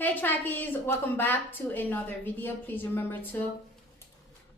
Hey trackies, welcome back to another video. Please remember to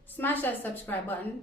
smash that subscribe button.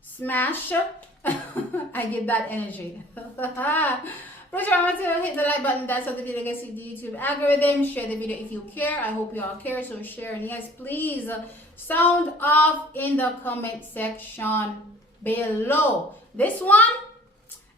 Smash. I give that energy. First, remember to hit the like button. That's how the video gets to the YouTube algorithm. Share the video if you care. I hope you all care, so share. And yes, please sound off in the comment section below. This one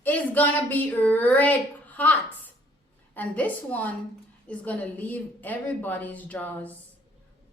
is gonna be red hot, and this one is gonna leave everybody's jaws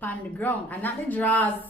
on the ground, and not the jaws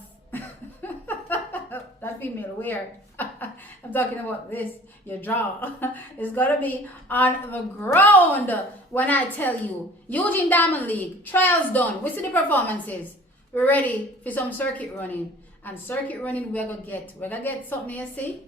that female wear. I'm talking about this, your jaw is gonna be on the ground when I tell you Eugene Diamond League trials done. We see the performances. We're ready for some circuit running, and circuit running we're gonna get something you see.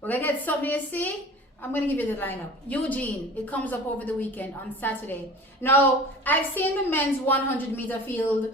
We're gonna get something you see. I'm going to give you the lineup. Eugene, it comes up over the weekend on Saturday. Now, I've seen the men's 100-meter field,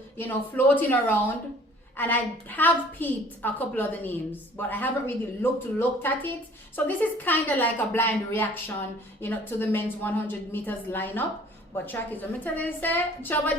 floating around, and I have peeped a couple of the names, but I haven't really looked at it. So this is kind of like a blind reaction, to the men's 100 meters lineup. But trackies, let me tell you, say, Chubba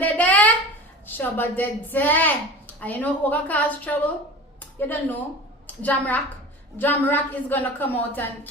Dede. And you know who gonna cause trouble? You don't know. Jamrock. Jamrock is going to come out and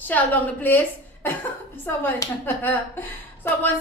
shell down the place. Someone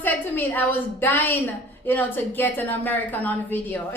said to me I was dying, to get an American on video.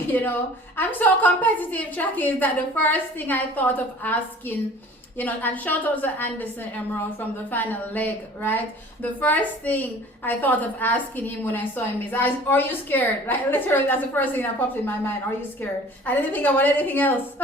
I'm so competitive, Jackie, that the first thing I thought of asking, and shout out to Anderson Emerald from the final leg, right? The first thing I thought of asking him when I saw him is, are you scared? Like, literally, that's the first thing that popped in my mind. Are you scared? I didn't think about anything else.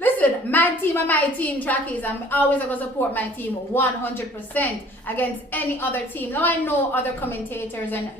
Listen, my team and my team, trackies, I'm always going to support my team 100% against any other team. Now, I know other commentators and,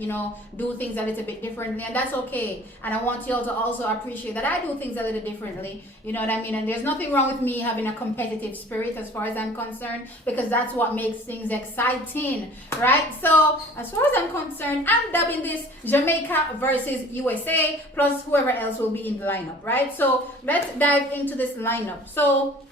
do things a little bit differently, and that's okay. And I want you all to also appreciate that I do things a little differently. You know what I mean? And there's nothing wrong with me having a competitive spirit as far as I'm concerned, because that's what makes things exciting, right? So, as far as I'm concerned, I'm dubbing this Jamaica versus USA, plus whoever else will be in the lineup, right? So, let's dive into this lineup. So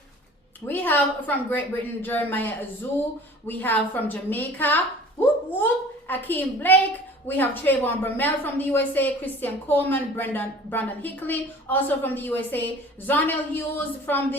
we have from Great Britain Jeremiah Azu. We have from Jamaica, whoop whoop, Akeem Blake. We have Trayvon Bromell from the USA, Christian Coleman, Brandon Hickling, also from the USA, Zarnell Hughes from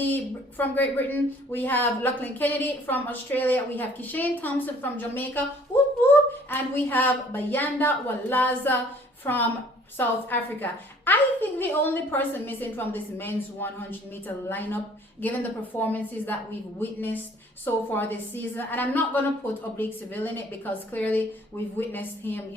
Great Britain. We have Lachlan Kennedy from Australia. We have Kishane Thompson from Jamaica, whoop whoop, and we have Bayanda Walaza from South Africa. I think the only person missing from this men's 100-meter lineup, given the performances that we've witnessed so far this season, and I'm not going to put Oblique Seville in it because clearly we've witnessed him,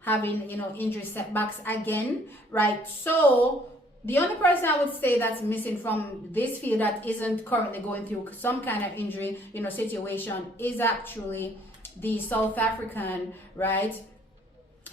having, injury setbacks again, right? So the only person I would say that's missing from this field that isn't currently going through some kind of injury, situation is actually the South African, right?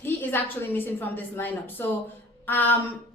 He is actually missing from this lineup. So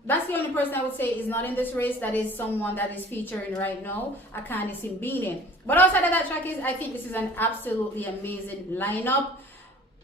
that's the only person I would say is not in this race. That is someone that is featuring right now, Akani Simbine. But outside of that, trackies, I think this is an absolutely amazing lineup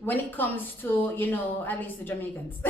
when it comes to, at least the Jamaicans.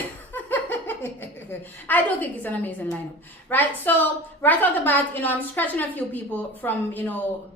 I do think it's an amazing lineup, right? So right off the bat, I'm scratching a few people from,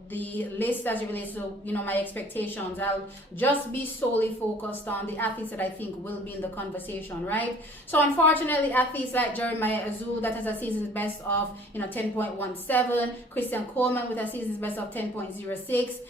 the list as it relates to, my expectations. I'll just be solely focused on the athletes that I think will be in the conversation, right? So unfortunately, athletes like Jeremiah Azu, that has a season's best of, 10.17, Christian Coleman with a season's best of 10.06,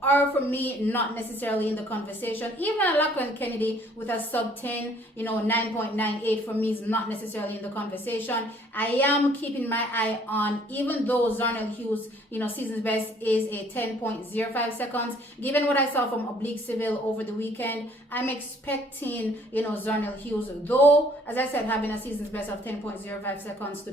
are for me not necessarily in the conversation. Even Lachlan Kennedy with a sub 10, 9.98 for me is not necessarily in the conversation. I am keeping my eye on, even though Zarnell Hughes, season's best is a 10.05 seconds. Given what I saw from Oblique Seville over the weekend, I'm expecting, Zarnell Hughes, though, as I said, having a season's best of 10.05 seconds to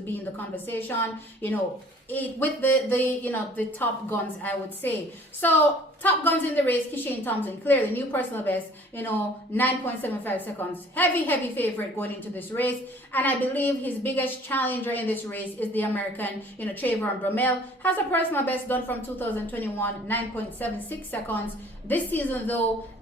be in the conversation, with the top guns, I would say. So top guns in the race, Kishane Thompson, clearly new personal best, 9.75 seconds. Heavy favorite going into this race. And I believe his biggest challenger in this race is the American, Trayvon Bromell. Has a personal best done from 2021, 9.76 seconds. This season, though,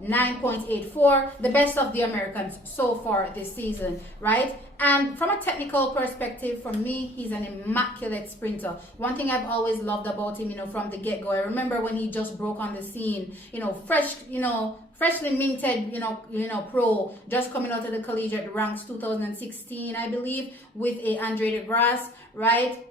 9.84. The best of the Americans so far this season, right? And from a technical perspective, for me, he's an immaculate sprinter. One thing I've always loved about him, from the get-go, I remember when he just broke on the scene, fresh, freshly minted, pro, just coming out of the collegiate ranks 2016, I believe, with a Andre DeGrasse, right?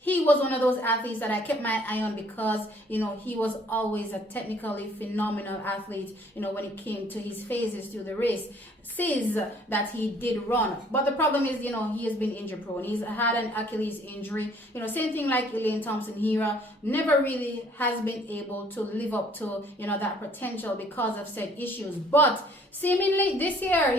He was one of those athletes that I kept my eye on because, he was always a technically phenomenal athlete, when it came to his phases through the race. Says that he did run. But the problem is, he has been injury prone. He's had an Achilles injury. Same thing like Elaine Thompson-Herah, never really has been able to live up to, that potential because of said issues. But seemingly this year,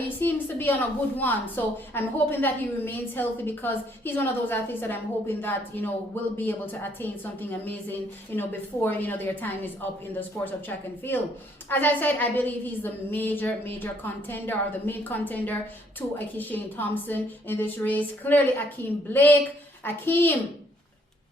he seems to be on a good one. So I'm hoping that he remains healthy because he's one of those athletes that I'm hoping that, will be able to attain something amazing, before, their time is up in the sports of track and field. As I said, I believe he's the major contender, or the main contender to a Kishane Thompson in this race. Clearly, Akeem Blake. Akeem,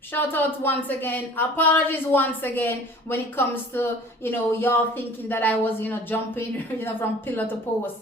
shout out once again. Apologies once again when it comes to, y'all thinking that I was, jumping, from pillar to post.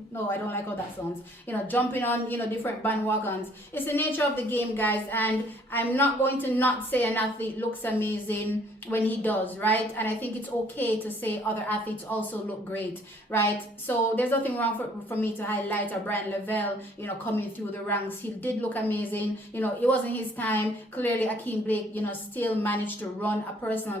No, I don't like how that sounds. Jumping on, different bandwagons. It's the nature of the game, guys. And I'm not going to not say an athlete looks amazing when he does, right? And I think it's okay to say other athletes also look great, right? So there's nothing wrong for me to highlight a Brian Lavelle, coming through the ranks. He did look amazing. It wasn't his time. Clearly, Akeem Blake, still managed to run a personal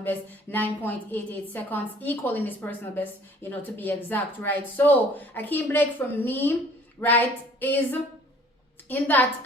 best 9.88 seconds, equaling his personal best, to be exact, right? So Akeem Blake, for me, right, is in that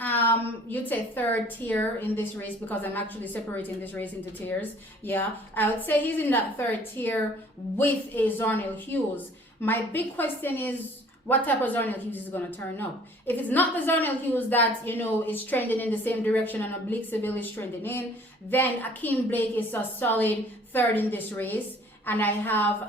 you'd say third tier in this race, because I'm actually separating this race into tiers. Yeah, I would say he's in that third tier with a Zarnell Hughes. My big question is, what type of Zarnell Hughes is going to turn up? If it's not the Zarnell Hughes that, is trending in the same direction and Oblique Seville is trending in, then Akeem Blake is a solid third in this race. And I have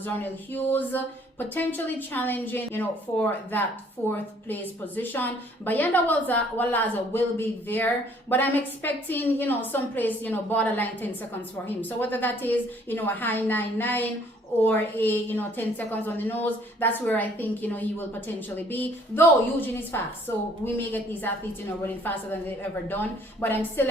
Zarnell Hughes potentially challenging, for that fourth place position. Bayanda Walaza will be there, but I'm expecting, someplace, borderline 10 seconds for him. So whether that is, a high 9.9 or a 10 seconds on the nose, that's where I think he will potentially be. Though Eugene is fast, so we may get these athletes running faster than they've ever done, but I'm still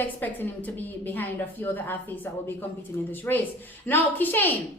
expecting him to be behind a few other athletes that will be competing in this race. Now Kishane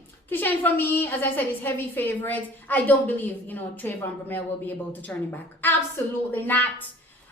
for me, as I said, is heavy favorite. I don't believe Trayvon Bromell will be able to turn him back. Absolutely not.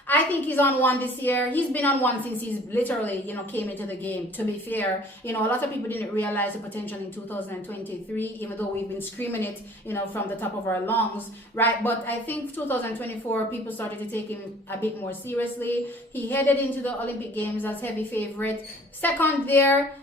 I think he's on one this year. He's been on one since he's literally, came into the game. To be fair, a lot of people didn't realize the potential in 2023, even though we've been screaming it, from the top of our lungs, right? But I think 2024, people started to take him a bit more seriously. He headed into the Olympic Games as heavy favorite. Second there.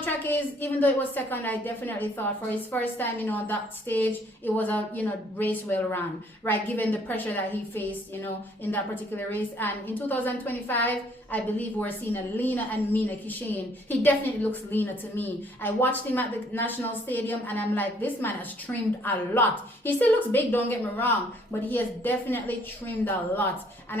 Track is, even though it was second, I definitely thought for his first time, on that stage, it was a, race well run, right? Given the pressure that he faced, in that particular race. And in 2025, I believe we're seeing a leaner and meaner Kishane. He definitely looks leaner to me. I watched him at the National Stadium and I'm like, this man has trimmed a lot. He still looks big, don't get me wrong, but he has definitely trimmed a lot. And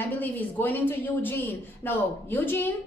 I believe he's going into Eugene. Now, Eugene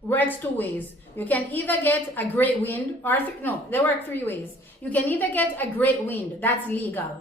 works two ways. You can either get a great wind, or they work three ways. You can either get a great wind, that's legal.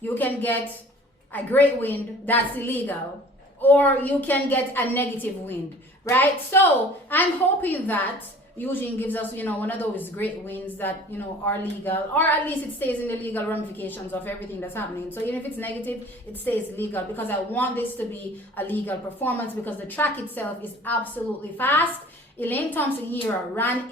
You can get a great wind, that's illegal. Or you can get a negative wind, right? So I'm hoping that Eugene gives us, one of those great winds that, are legal, or at least it stays in the legal ramifications of everything that's happening. So even if it's negative, it stays legal, because I want this to be a legal performance, because the track itself is absolutely fast. Elaine Thompson-Herah ran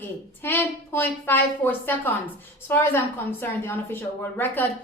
a 10.54 seconds. As far as I'm concerned, the unofficial world record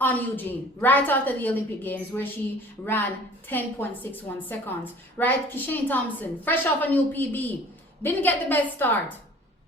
on Eugene, right after the Olympic Games, where she ran 10.61 seconds, right? Kishane Thompson, fresh off a new PB, didn't get the best start,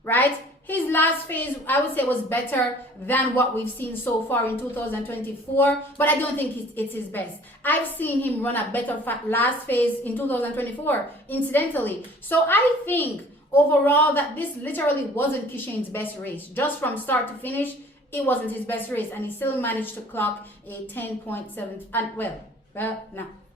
right? His last phase, I would say, was better than what we've seen so far in 2024, but I don't think it's his best. I've seen him run a better last phase in 2024, incidentally. So I think overall that this literally wasn't Kishane's best race. Just from start to finish, it wasn't his best race, and he still managed to clock a 10.7,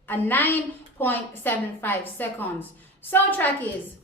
a 9.75 seconds. So track is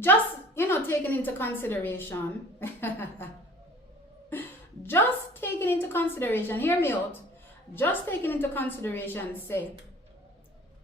just, taken into consideration, hear me out, just taking into consideration, say,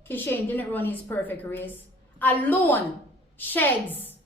Kishane didn't run his perfect race, alone sheds,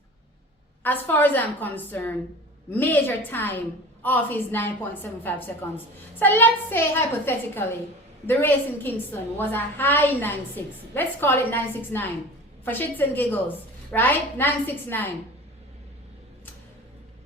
as far as I'm concerned, major time of his 9.75 seconds. So let's say hypothetically, the race in Kingston was a high 9.6. Let's call it 9.69 for shits and giggles, right? 9.69.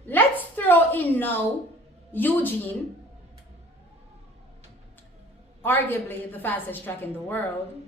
Let's throw in now Eugene, arguably the fastest track in the world,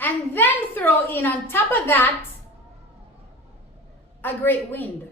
and then throw in on top of that a great wind.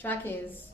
Track is,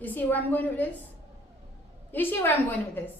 you see where I'm going with this? You see where I'm going with this?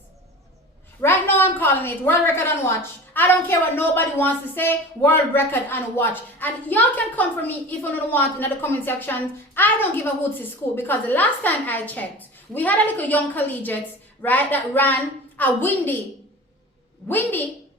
Right now I'm calling it world record on watch. I don't care what nobody wants to say, world record on watch. And y'all can come for me if you don't want in the comment section. I don't give a hoot's school, because the last time I checked, we had a little young collegiate, right, that ran a windy,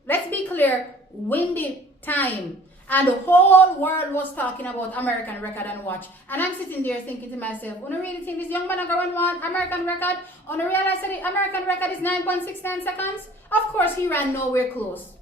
let's be clear, windy time. And the whole world was talking about American record and watch. And I'm sitting there thinking to myself, I don't really think this young man is going to want American record. I don't realize that the American record is 9.69 seconds. Of course, he ran nowhere close.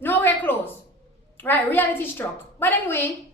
Nowhere close. Right, reality struck. But anyway,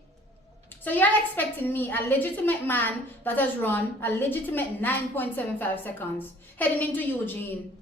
so you're expecting me, a legitimate man that has run a legitimate 9.75 seconds, heading into Eugene.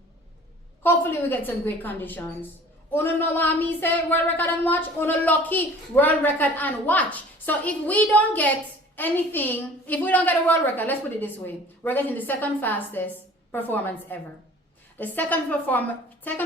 Hopefully we get some great conditions. Uno know what me say, world record and watch. Uno lucky, world record and watch. So if we don't get anything, if we don't get a world record, let's put it this way, we're getting the second fastest performance ever. The second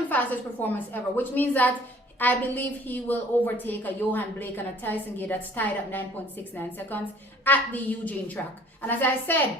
fastest performance ever, which means that I believe he will overtake a Johan Blake and a Tyson Gay that's tied up 9.69 seconds at the Eugene track. And as I said,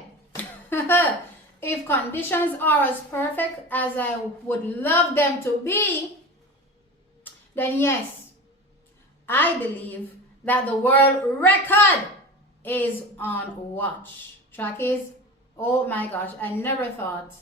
if conditions are as perfect as I would love them to be, then yes, I believe that the world record is on watch. Track is, oh my gosh, I never thought,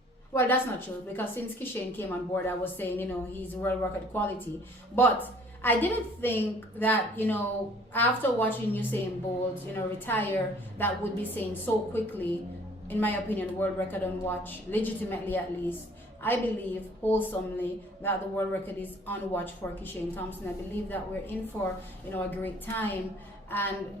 well, that's not true, because since Kishane came on board, I was saying, you know, he's world record quality. But I didn't think that, you know, after watching Usain Bolt, you know, retire, that would be saying so quickly, in my opinion, world record on watch, legitimately at least. I believe wholesomely that the world record is on watch for Kishane Thompson. I believe that we're in for, you know, a great time. And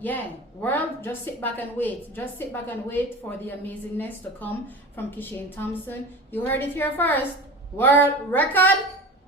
yeah, world, just sit back and wait. Just sit back and wait for the amazingness to come from Kishane Thompson. You heard it here first. World record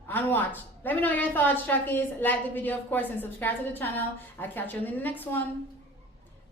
on watch. Let me know your thoughts, Trackies. Like the video, of course, and subscribe to the channel. I'll catch you in the next one.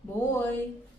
Bye.